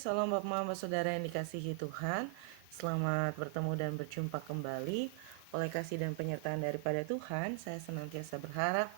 Salam Bapak Mama Saudara yang dikasihi Tuhan. Selamat bertemu dan berjumpa kembali. Oleh kasih dan penyertaan daripada Tuhan, saya senantiasa berharap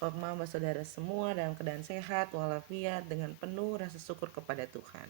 Bapak Mama Saudara semua dalam keadaan sehat walafiat dengan penuh rasa syukur kepada Tuhan.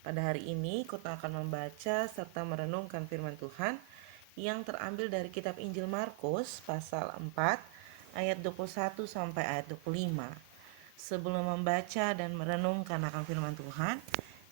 Pada hari ini kita akan membaca serta merenungkan firman Tuhan yang terambil dari kitab Injil Markus pasal 4 ayat 21 sampai ayat 25. Sebelum membaca dan merenungkan akan firman Tuhan,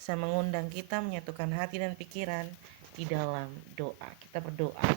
saya mengundang kita menyatukan hati dan pikiran di dalam doa. Kita berdoa.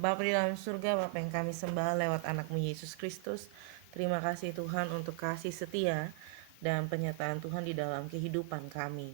Bapa di dalam surga, Bapa yang kami sembah lewat anakmu Yesus Kristus, terima kasih Tuhan untuk kasih setia dan penyertaan Tuhan di dalam kehidupan kami.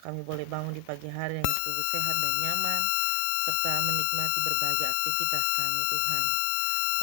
Kami boleh bangun di pagi hari dengan tubuh sehat dan nyaman, serta menikmati berbagai aktivitas kami Tuhan.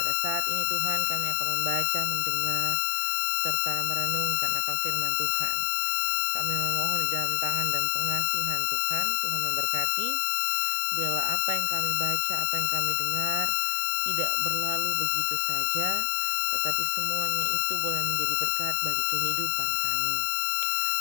Pada saat ini Tuhan, kami akan membaca, mendengar, serta merenungkan akan firman Tuhan. Kami memohon di dalam tangan dan pengasihan Tuhan, Tuhan memberkati. Biarlah apa yang kami baca, apa yang kami dengar tidak berlalu begitu saja, tetapi semuanya itu boleh menjadi berkat bagi kehidupan kami.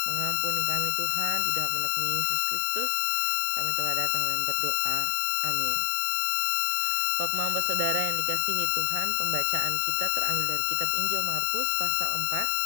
Mengampuni kami Tuhan, di dalam anakmu Yesus Kristus, kami telah datang dan berdoa. Amin. Bapak Mama Saudara yang dikasihi Tuhan, pembacaan kita terambil dari kitab Injil Markus pasal 4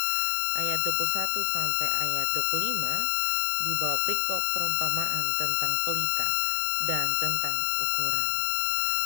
ayat 21 sampai ayat 25 di bawah perikop perumpamaan tentang pelita dan tentang ukuran.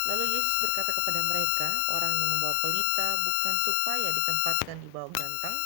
Lalu Yesus berkata kepada mereka, orang yang membawa pelita bukan supaya ditempatkan di bawah gantang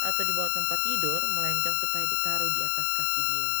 atau di bawah tempat tidur, melainkan supaya ditaruh di atas kaki dia.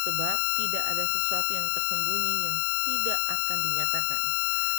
Sebab tidak ada sesuatu yang tersembunyi yang tidak akan dinyatakan,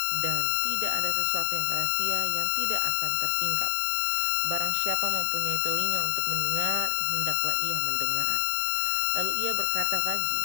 dan tidak ada sesuatu yang rahasia yang tidak akan tersingkap. Barang siapa mempunyai telinga untuk mendengar, hendaklah ia mendengar. Lalu ia berkata lagi,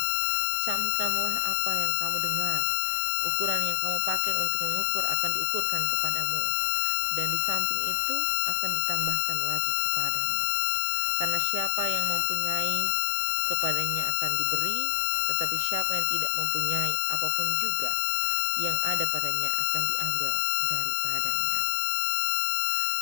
camkanlah apa yang kamu dengar. Ukuran yang kamu pakai untuk mengukur akan diukurkan kepadamu, dan di samping itu akan ditambahkan lagi kepadamu. Karena siapa yang mempunyai, kepadanya akan diberi, tetapi siapa yang tidak mempunyai, apapun juga yang ada padanya akan diambil daripadanya.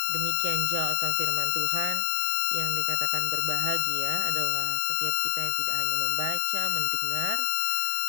Demikian jauh akan firman Tuhan. Yang dikatakan berbahagia adalah setiap kita yang tidak hanya membaca, mendengar,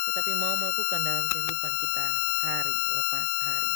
tetapi mau melakukan dalam kehidupan kita hari lepas hari.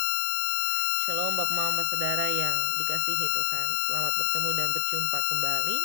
Shalom Bapak Mama Saudara yang dikasihi Tuhan. Selamat bertemu dan berjumpa kembali.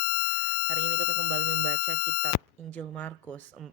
Hari ini kita kembali membaca kitab Injil Markus 4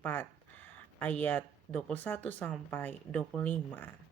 ayat 21 sampai 25.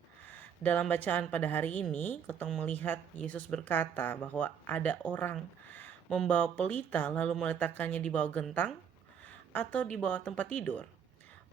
Dalam bacaan pada hari ini, kita melihat Yesus berkata bahwa ada orang membawa pelita lalu meletakkannya di bawah gentang atau di bawah tempat tidur.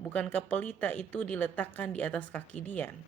Bukankah pelita itu diletakkan di atas kaki Dian?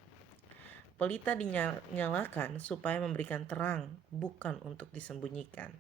Pelita dinyalakan supaya memberikan terang, bukan untuk disembunyikan.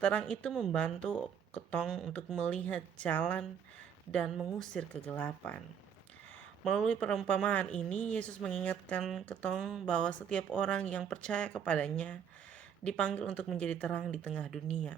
Terang itu membantu ketong untuk melihat jalan dan mengusir kegelapan. Melalui perumpamaan ini, Yesus mengingatkan ketong bahwa setiap orang yang percaya kepadanya dipanggil untuk menjadi terang di tengah dunia.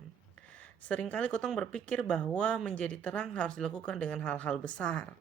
Seringkali ketong berpikir bahwa menjadi terang harus dilakukan dengan hal-hal besar.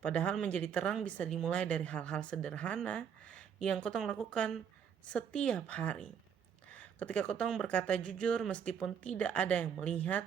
Padahal menjadi terang bisa dimulai dari hal-hal sederhana yang ketong lakukan setiap hari. Ketika ketong berkata jujur meskipun tidak ada yang melihat,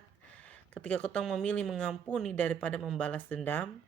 ketika ketong memilih mengampuni daripada membalas dendam,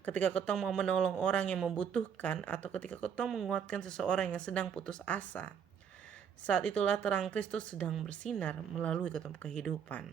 ketika ketong mau menolong orang yang membutuhkan, atau ketika ketong menguatkan seseorang yang sedang putus asa, saat itulah terang Kristus sedang bersinar melalui ketong kehidupan.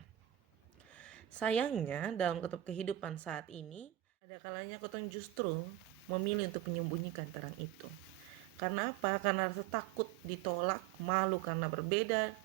Sayangnya dalam ketong kehidupan saat ini, ada kalanya ketong justru memilih untuk menyembunyikan terang itu. Karena apa? Karena rasa takut ditolak, malu karena berbeda,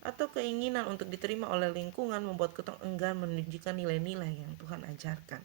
atau keinginan untuk diterima oleh lingkungan membuat ketong enggan menunjukkan nilai-nilai yang Tuhan ajarkan.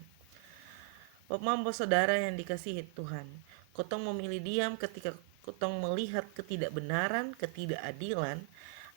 Bapak Saudara yang dikasihi Tuhan, ketong memilih diam ketika ketong melihat ketidakbenaran, ketidakadilan,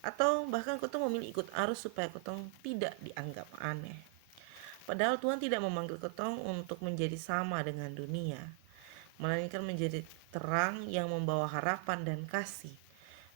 atau bahkan ketong memilih ikut arus supaya ketong tidak dianggap aneh. Padahal Tuhan tidak memanggil ketong untuk menjadi sama dengan dunia, melainkan menjadi terang yang membawa harapan dan kasih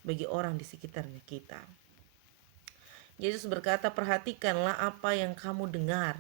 bagi orang di sekitarnya kita. Yesus berkata, perhatikanlah apa yang kamu dengar.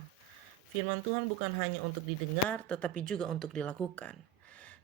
Firman Tuhan bukan hanya untuk didengar, tetapi juga untuk dilakukan.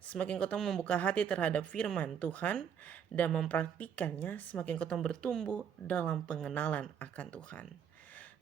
Semakin ketong membuka hati terhadap firman Tuhan dan mempraktikannya, semakin ketong bertumbuh dalam pengenalan akan Tuhan.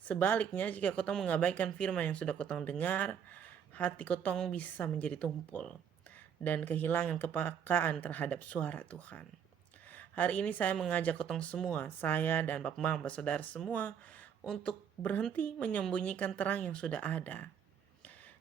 Sebaliknya, jika kotong mengabaikan firman yang sudah kotong dengar, hati kotong bisa menjadi tumpul dan kehilangan kepekaan terhadap suara Tuhan. Hari ini saya mengajak kotong semua, saya dan Bapak Mama, saudara semua, untuk berhenti menyembunyikan terang yang sudah ada.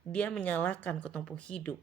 Dia menyalakan kotong pun hidup.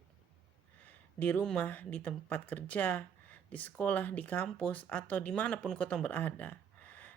Di rumah, di tempat kerja, di sekolah, di kampus, atau dimanapun kotong berada.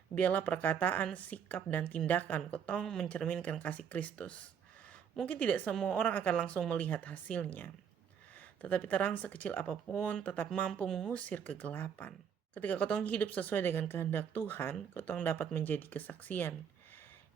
Biarlah perkataan, sikap, dan tindakan kotong mencerminkan kasih Kristus. Mungkin tidak semua orang akan langsung melihat hasilnya, tetapi terang sekecil apapun tetap mampu mengusir kegelapan. Ketika kotong hidup sesuai dengan kehendak Tuhan, kotong dapat menjadi kesaksian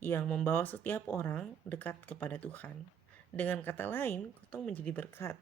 yang membawa setiap orang dekat kepada Tuhan. Dengan kata lain, kotong menjadi berkat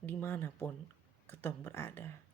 dimanapun kotong berada.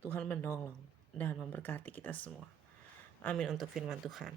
Tuhan menolong dan memberkati kita semua. Amin untuk firman Tuhan.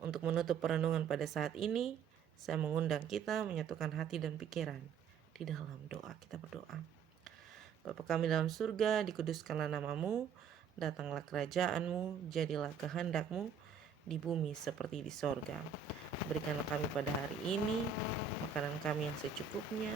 Untuk menutup perenungan pada saat ini, saya mengundang kita menyatukan hati dan pikiran di dalam doa. Kita berdoa. Bapa kami dalam surga, dikuduskanlah namamu, datanglah kerajaanmu, jadilah kehendakmu di bumi seperti di sorga. Berikanlah kami pada hari ini makanan kami yang secukupnya,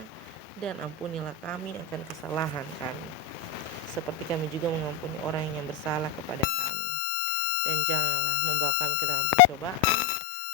dan ampunilah kami akan kesalahan kami, seperti kami juga mengampuni orang yang bersalah kepada kami. Dan janganlah membawa kami ke dalam percobaan,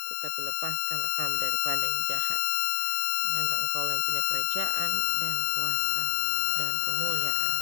tetapi lepaskanlah kami daripada yang jahat. Karena Engkau yang punya kerajaan dan kuasa dan kemuliaan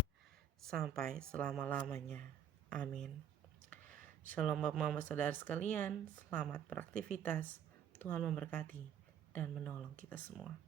sampai selama-lamanya. Amin. Shalom Bapak Mama saudara sekalian, selamat beraktivitas. Tuhan memberkati dan menolong kita semua.